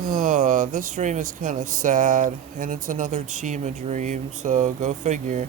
This dream is kind of sad, and it's another Chima dream, so go figure.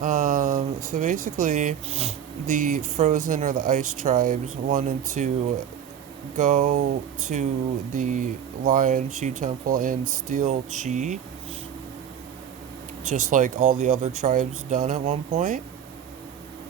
So basically, the frozen or the ice tribes wanted to go to the Lion Chi temple and steal chi, just like all the other tribes done at one point.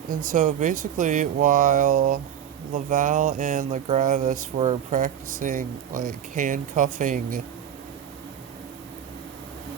And so basically, while Laval and Legravis were practicing like handcuffing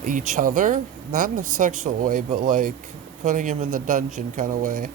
each other, not in a sexual way, but like putting him in the dungeon kind of way.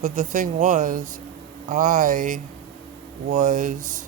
But the thing was, I was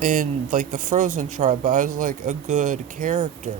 in like the Frozen tribe, but I was like a good character,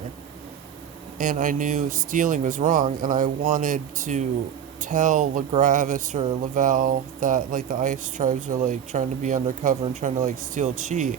and I knew stealing was wrong, and I wanted to tell Legravis or Laval that like the ice tribes are like trying to be undercover and trying to like steal chi.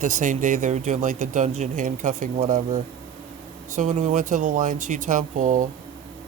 The same day they were doing like the dungeon handcuffing whatever. So when we went to the Lion Chi temple,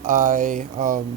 I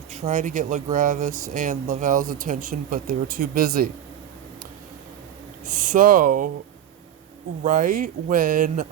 tried to get Legravis and Laval's attention, but they were too busy. So, right when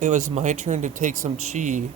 it was my turn to take some chi,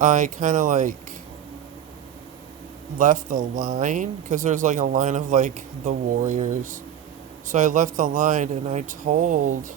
I kind of like left the line because there's like a line of like the warriors. So I left the line and I told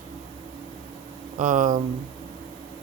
um,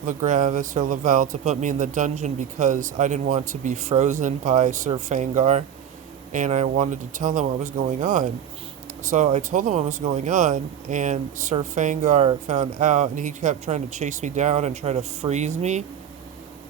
Legravis or Laval to put me in the dungeon because I didn't want to be frozen by Sir Fangar, and I wanted to tell them what was going on. So I told them what was going on, and Sir Fangar found out, and he kept trying to chase me down and try to freeze me.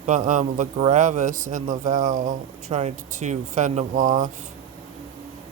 But Legravis and Laval tried to fend him off.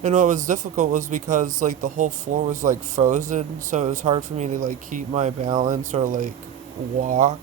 And what was difficult was because like the whole floor was like frozen, so it was hard for me to like keep my balance or like walk.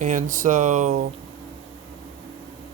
And so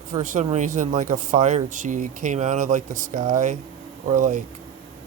for some reason like a fire chi came out of like the sky or like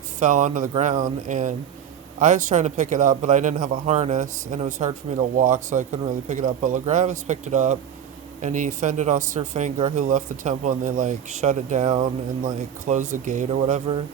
fell onto the ground, and I was trying to pick it up, but I didn't have a harness, and it was hard for me to walk, so I couldn't really pick it up. But Legravis picked it up, and he fended off Sir Fangar, who left the temple, and they like shut it down and like closed the gate or whatever.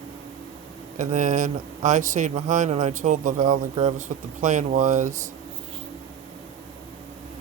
And then I stayed behind, and I told Laval and Legravis what the plan was.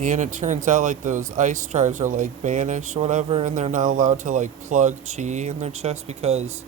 And it turns out like those ice tribes are like banished or whatever, and they're not allowed to like plug chi in their chest because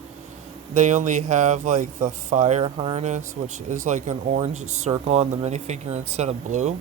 they only have like the fire harness, which is like an orange circle on the minifigure instead of blue.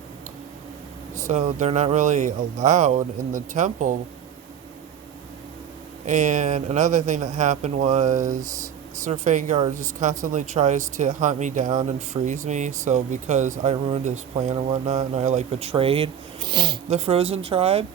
So they're not really allowed in the temple. And another thing that happened was Sir Fangar just constantly tries to hunt me down and freeze me. So because I ruined his plan and whatnot, and I like betrayed the Frozen tribe,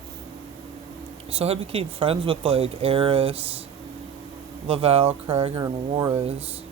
so I became friends with like Eris, Laval, Krager, and Warres.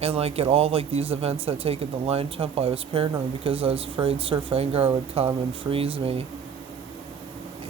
And like at all like these events that take at the Lion Temple, I was paranoid because I was afraid Sir Fangar would come and freeze me.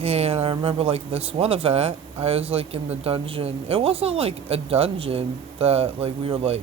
And I remember like this one event, I was like in the dungeon. It wasn't like a dungeon that like we were like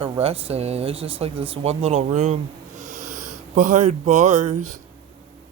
arrested in. It was just like this one little room behind bars.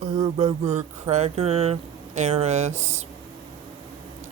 I remember Krager, Eris,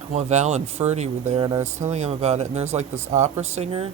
Laval, and Ferdy were there, and I was telling him about it. And there's like this opera singer.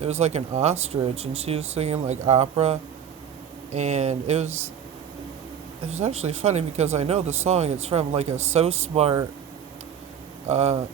It was like an ostrich, and she was singing like opera, and it was actually funny because I know the song. It's from like a So Smart uh,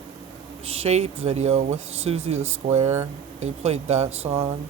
Shape video with Susie the Square. They played that song,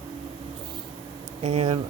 and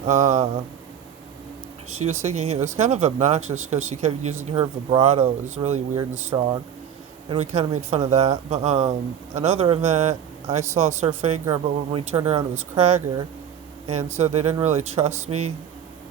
she was singing. It was kind of obnoxious because she kept using her vibrato. It was really weird and strong, and we kind of made fun of that. But another event, I saw Sir Fangar, but when we turned around, it was Krager, and so they didn't really trust me.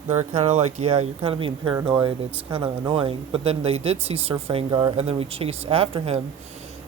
They're kind of like, yeah, you're kind of being paranoid. It's kind of annoying. But then they did see Sir Fangar, and then we chased after him,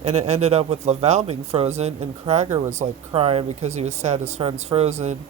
and it ended up with Laval being frozen, and Krager was like crying because he was sad his friend's frozen.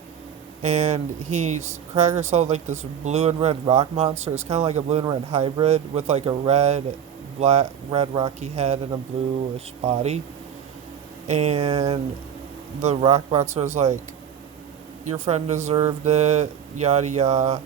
And Krager saw like this blue and red rock monster. It's kind of like a blue and red hybrid with like a red rocky head and a bluish body. And the rock monster was like, your friend deserved it, yada yada.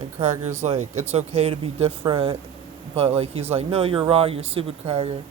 And Krager's like, it's okay to be different, but like he's like, no, you're wrong, you're stupid, Krager.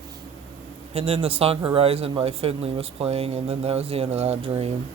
And then the song Horizon by Finley was playing, and then that was the end of that dream.